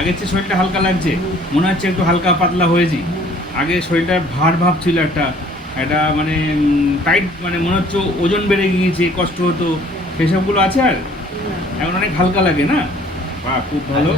আগের চেয়ে শরীরটা হালকা লাগছে, মনে হচ্ছে একটু হালকা পাতলা হয়েছি। আগে শরীরটা ভার ভাব ছিল একটা, একটা মানে টাইট, মানে মনে হচ্ছে ওজন বেড়ে গিয়েছে, কষ্ট হতো, সেসবগুলো আছে আর এখন অনেক হালকা লাগে না। বাহ, খুব ভালো।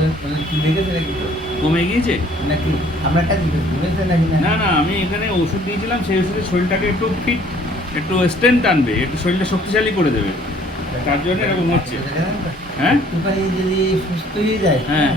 কমে গিয়েছে নাকি আপনার কাছে ঘুরেছে নাকি না না, আমি এখানে ওষুধ দিয়েছিলাম, সেই ওষুধে শরীরটাকে একটু ফিট, একটু স্ট্রেংথ আনবে, একটু শরীরটা শক্তিশালী করে দেবে, তার জন্য এরকম হচ্ছে। হ্যাঁ কোম্পানি যদি সুস্থ হয়ে যায়, হ্যাঁ,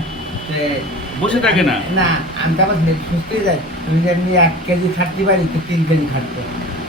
বসে থাকে না। না আমি তো আবার সুস্থ হয়ে যায়, তুমি যেমনি 1 কেজি খাটতে পারি তো 3 কেজি খাটতে,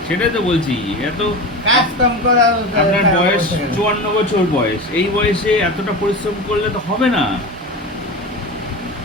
সেটাই তো বলছি, এত কাজ কম করা। আপনার বয়স 54 বছর বয়স, এই বয়সে এতটা পরিশ্রম করলে তো হবে না,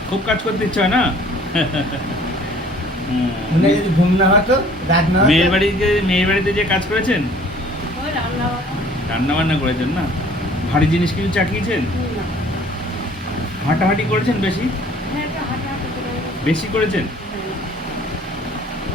খুব কাজ করতে ইচ্ছা হয় না। মনে যদি ঘুম না হতো, রাত না হতো, মেয়ের বাড়িতে যে কাজ করেছেন, রান্না বান্না করেছেন না, ভারী জিনিস কিছু চাকিয়েছেন, হাঁটাহাঁটি করেছেন, বেশি বেশি করেছেন,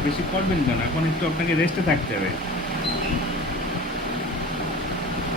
বেশি করবেন কেন, এখন একটু আপনাকে রেস্টে থাকতে হবে।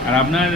আর আপনার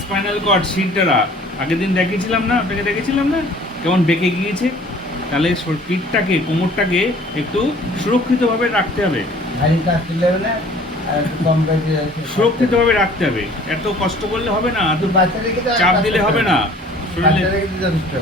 স্পাইনাল কর্ড, শিরদাঁড়া, আগের দিন দেখিয়েছিলাম না, আপনাকে দেখেছিলাম না, কেমন বেঁকে গিয়েছে। তাহলে পিঠটাকে, কোমরটাকে একটু সুরক্ষিতভাবে রাখতে হবে, ভারী কাজ তুলে না, আর একটু কম কাজে সুরক্ষিতভাবে রাখতে হবে। এত কষ্ট করলে হবে না, এত বাচ্চা রেখে তো চাপ দিলে হবে না শরীরে। বাচ্চা রেখে তো যথেষ্ট,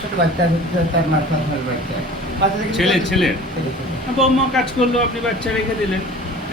ছোট বাচ্চা হচ্ছে, তার মাথা বাচ্চা, বাচ্চা রেখে ছেলে যথেষ্ট। ছেলে ছেলে, ছেলে। বৌমা কাজ করলো, আপনি বাচ্চা রেখে দিলেন,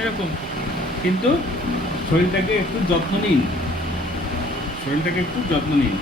এরকম। কিন্তু শরীরটাকে একটু যত্ন নিন, শরীরটাকে একটু যত্ন নিন।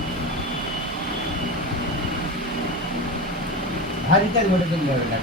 ভারী কাজ মোটে করলে হবে না,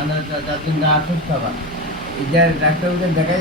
আমরা যার জন্য অসুস্থ হবা, এই যে ডাক্তারদের দেখাই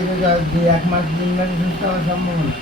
যে 1 মাস 3 মাস সুস্থ হওয়ার সম্ভাবনা।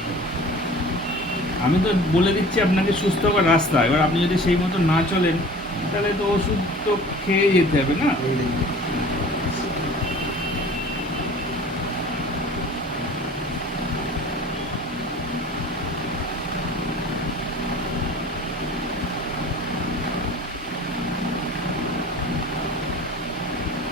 আমি তো বলে দিচ্ছি আপনাকে সুস্থ হওয়ার রাস্তা, এবার আপনি যদি সেই মতো না চলেন তাহলে তো ওষুধ তো খেয়ে যেতে হবে না।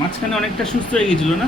মাঝখানে অনেকটা সুস্থ হয়ে গেছিল না?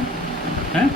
হ্যাঁ,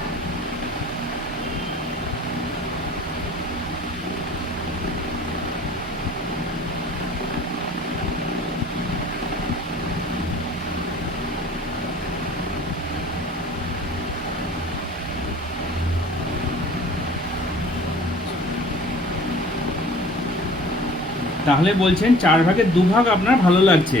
তাহলে বলছেন 4 ভাগের 2 ভাগ আপনার ভালো লাগছে।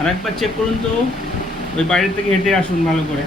আর একবার চেক করুন তো, ওই বাইরে থেকে হেঁটে আসুন ভালো করে।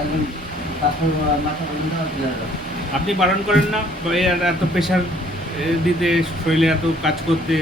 এখন মাথা বন্ধ, আপনি বারণ করেন না এত প্রেশার দিতে, শরীরে এত কাজ করতে,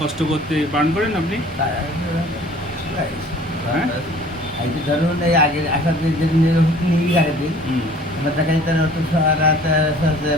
কষ্ট করতে বারণ করেন আপনি? হ্যাঁ? ধরুন এই আগে আসার দিন নিয়ে আগের দিন আমরা দেখা যেত নতুন রাত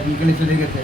বিকেলে চলে গেছে,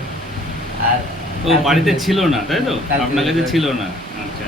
আর ও বাড়িতে ছিল না, তাই তো? আপনার কাছে ছিল না, আচ্ছা।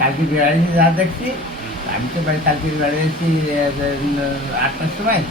কালকে বেড়াইছি যা দেখছি, আমি তো কালকে বেড়াইছি 8টার সময়,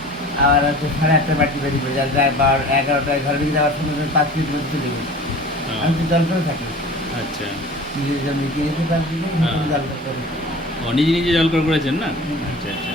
আর হচ্ছে 8:30 বাড়িতে বেরিয়ে পড়ে যায়, 11টায় ঘরের দিকে যাওয়ার সময় 5 মিনিট মধ্যে চলে গেছি। আমি তো জল করে থাকি, আচ্ছা, নিজের জমি কিনেছি, তার দিকে জল করে। ও নিজে নিজে জল করে করেছেন না? আচ্ছা আচ্ছা,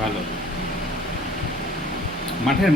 ভালো।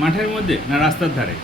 মাঠের মধ্যে না রাস্তার ধারে?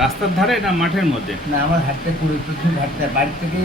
রাস্তার ধারে না মাঠের মধ্যে? না, আমার হাঁটতে প্রচুর হাঁটতে, বাড়ি থেকে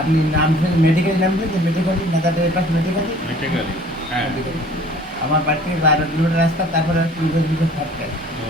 আপনি নামছেন মেডিকেল, নামছেন মেডিকেল নেতাদের পাশে মেডিকেল, হ্যাঁ। আমার বাড়ি থেকে 12 কিলোমিটার রাস্তা, তারপরে 20 কিলোমিটার হাঁটতে। ও,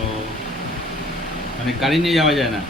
মানে গাড়ি নিয়ে যাওয়া যায় না,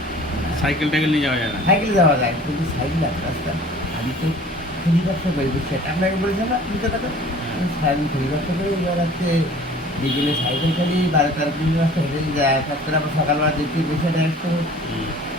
সাইকেল টাইকেল নিয়ে যাওয়া যায় না? সাইকেলে যাওয়া যায়, কিন্তু সাইকেল আছে রাস্তা। আমি তো খুবই ব্যবসা করি, সেটা আপনাকে বলেছেন না, বুঝতে পারবেন, আমি খুবই ব্যবসা করি। এবার হচ্ছে বিকেলে সাইকেল খেলি, 12-13 কিলোমিটার রাস্তা হেঁটে যায়, তারপরে আবার সকালবেলা দেখি বিষয়টা একটু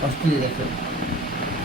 কষ্ট হয়ে গেছে।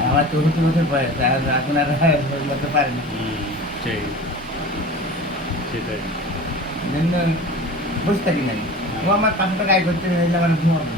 আমার 74 বছর বয়স, আর এখন আর করতে পারে না, সেই সেটাই। জন্য বসে থাকি না। ও আমার 5 টাকা আয় করতে নিয়ে আমার ঘুমাবো না।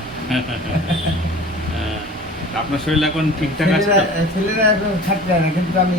আপনার শরীর এখন ঠিকঠাক আছে তো? ছেলেরা তো থাকতে যায় না, কিন্তু আমি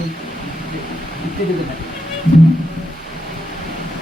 দিতে দিতে থাকি।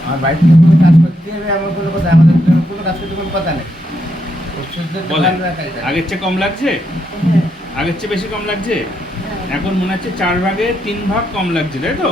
আমার বাড়িতে কোনো কাজ করতে হবে এমন কোনো কথা, আমাদের জন্য কোনো কাজ করতে কোনো কথা নেই। বলেন, আগের চেয়ে কম লাগছে? আগের চেয়ে বেশি কম লাগছে? এখন মনে হচ্ছে 4 ভাগে 3 ভাগ কম লাগছে, তাই তো?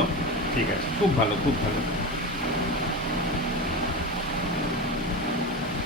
ঠিক আছে, খুব ভালো, খুব ভালো।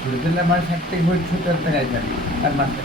ঘুরে দিলে আমার 60 থেকে 70 টাকা যাবে আর মাসে।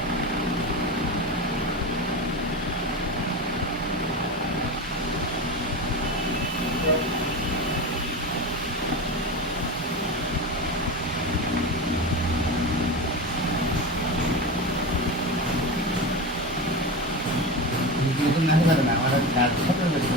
নতুন না হতে না আমার কাজ খতম হয়ে গেছে।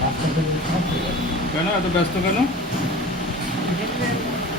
মাসটা তো সব হয়ে গেছে। কেন এত ব্যস্ত কেন?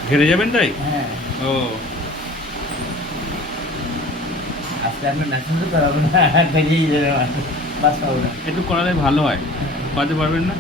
ঘেরে যাবেন তাই? হ্যাঁ, ও আজকে আপনার মেসেজও করাবো না, বেরিয়েই যাবে আমার। বাস পাবো না। একটু করালে ভালো হয়, করাতে পারবেন না?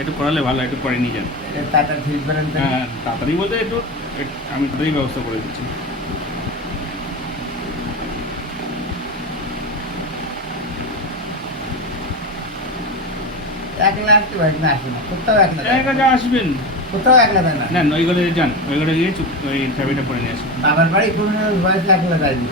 একটু করালে ভালো হয়, একটু করে নিয়ে যান। এটা টাটা ঠিক করেন তো। হ্যাঁ তাড়াতাড়ি বলতে একটু আমি তাড়াতাড়ি ব্যবস্থা করে দিচ্ছি। একলা আসতে পারি না, আসবে না। কোথাও একলা যায় না। একা আসবেন কোথাও একলা যায় না। না, ওই ঘরে যান, ওই ঘরে গিয়ে ওই চাবিটা পরে নিয়ে আসুন। বাবার বাড়ি কোনো বয়সে একলা যায়নি।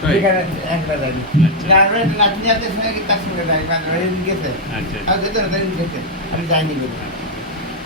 তাই? এখানে একলা যায়নি। আচ্ছা। গ্রামের নাতনি আছে, সঙ্গে কি তার সঙ্গে যায়? বাবার বাড়ি গেছে। আচ্ছা আর যেতে না, তাই গেছে। আমি যাইনি বলে।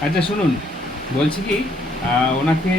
আচ্ছা শুনুন, বলছি কি ওনাকে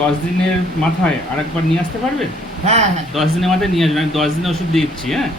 10 দিনের মাথায় আরেকবার নিয়ে আসতে পারবেন? হ্যাঁ, হ্যাঁ। 10 দিনের মাথায় নিয়ে আসবেন, আমি 10 দিনের ওষুধ দিচ্ছি। হ্যাঁ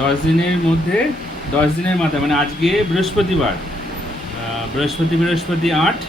10 দিনের মধ্যে 10 দিনের মাথায় মানে আজকে বৃহস্পতিবার, বৃহস্পতি 8,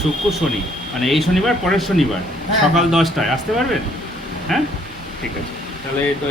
শুক্র শনি, মানে এই শনিবার পরের শনিবার হ্যাঁ। সকাল 10টায় আসতে পারবেন? হ্যাঁ ঠিক আছে, তাহলে তো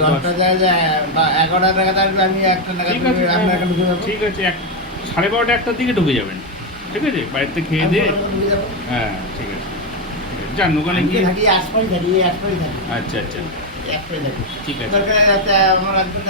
10টা যায় যায় বা 11টা নাগাদ আসবে, আমি 1টা নাগাদ ঠিক আছে, আপনার এখানে ঢুকে যাবো। ঠিক আছে 12:30 1টার দিকে ঢুকে যাবেন। ঠিক আছে, বাড়িতে খেয়ে আমি দিয়ে। সকালে ঢুকে যাবো। হ্যাঁ ঠিক আছে, যান ওখানে আমি গিয়ে। থাকি আশপাশে থাকি, এই আশপাশে থাকি। আচ্ছা আচ্ছা একটাই থাকি। ঠিক আছে, দরকার আছে আমার হাসবেন্ড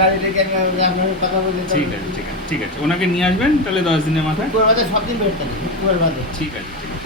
গাড়ি রেখে আমি আপনার সাথে কথা বলতে ঠিক আছে, ঠিক আছে, ঠিক আছে, ওনাকে নিয়ে আসবেন তাহলে 10 দিনের মাথায়। শুক্রবার বাদে সব দিন বের থাকি, শুক্রবার বাদে। ঠিক আছে, ঠিক আছে,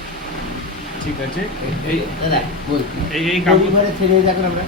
ঠিক আছে। এই দাদা বলছি, এই কাগজ। ঘরে ছেড়ে যাবেন আমরা।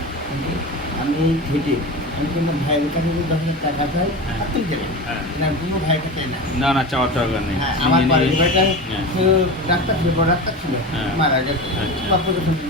আমি খেটে আমি কোনো ভাইয়ের কাছে যদি 10,000 টাকা চাই, হ্যাঁ। আপনি দেবেন হ্যাঁ না, কোনো ভাইয়ের কাছে না। না না, চাওয়ার দরকার নেই। হ্যাঁ, আমার নিজে বাড়ির নিজে- ভাইটা হ্যাঁ। সে ডাক্তার ছিল, বড় ডাক্তার ছিল, হ্যাঁ। মারা গেছে। আচ্ছা। বাপুকে শুনছি।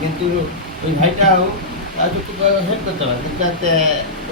কিন্তু ওই ভাইটাও হয়তো খুব হেল্প করতে পারে, কিন্তু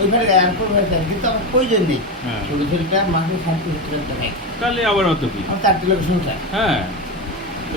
ওই ভাইয়ের আর কোনো ভাই চাই, কিন্তু আমার প্রয়োজন নেই। হ্যাঁ ছোটো ছেলেটা মাসে 60,000 টাকা দেয়। তাহলে আবার অত কি? আমার 4 লোক সংসার। হ্যাঁ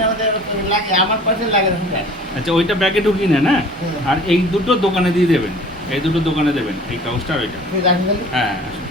আমাদের লাগে, আমার পয়সা লাগে না সংসার। আচ্ছা, ওইটা ব্যাগে ঢুকিয়ে নেন। হ্যাঁ হুম। আর এই দুটো দোকানে দিয়ে দেবেন, এই দুটো দোকানে দেবেন, এই কাগজটা আর ওইটা। তুই রাখি তাহলে? হ্যাঁ আসুন।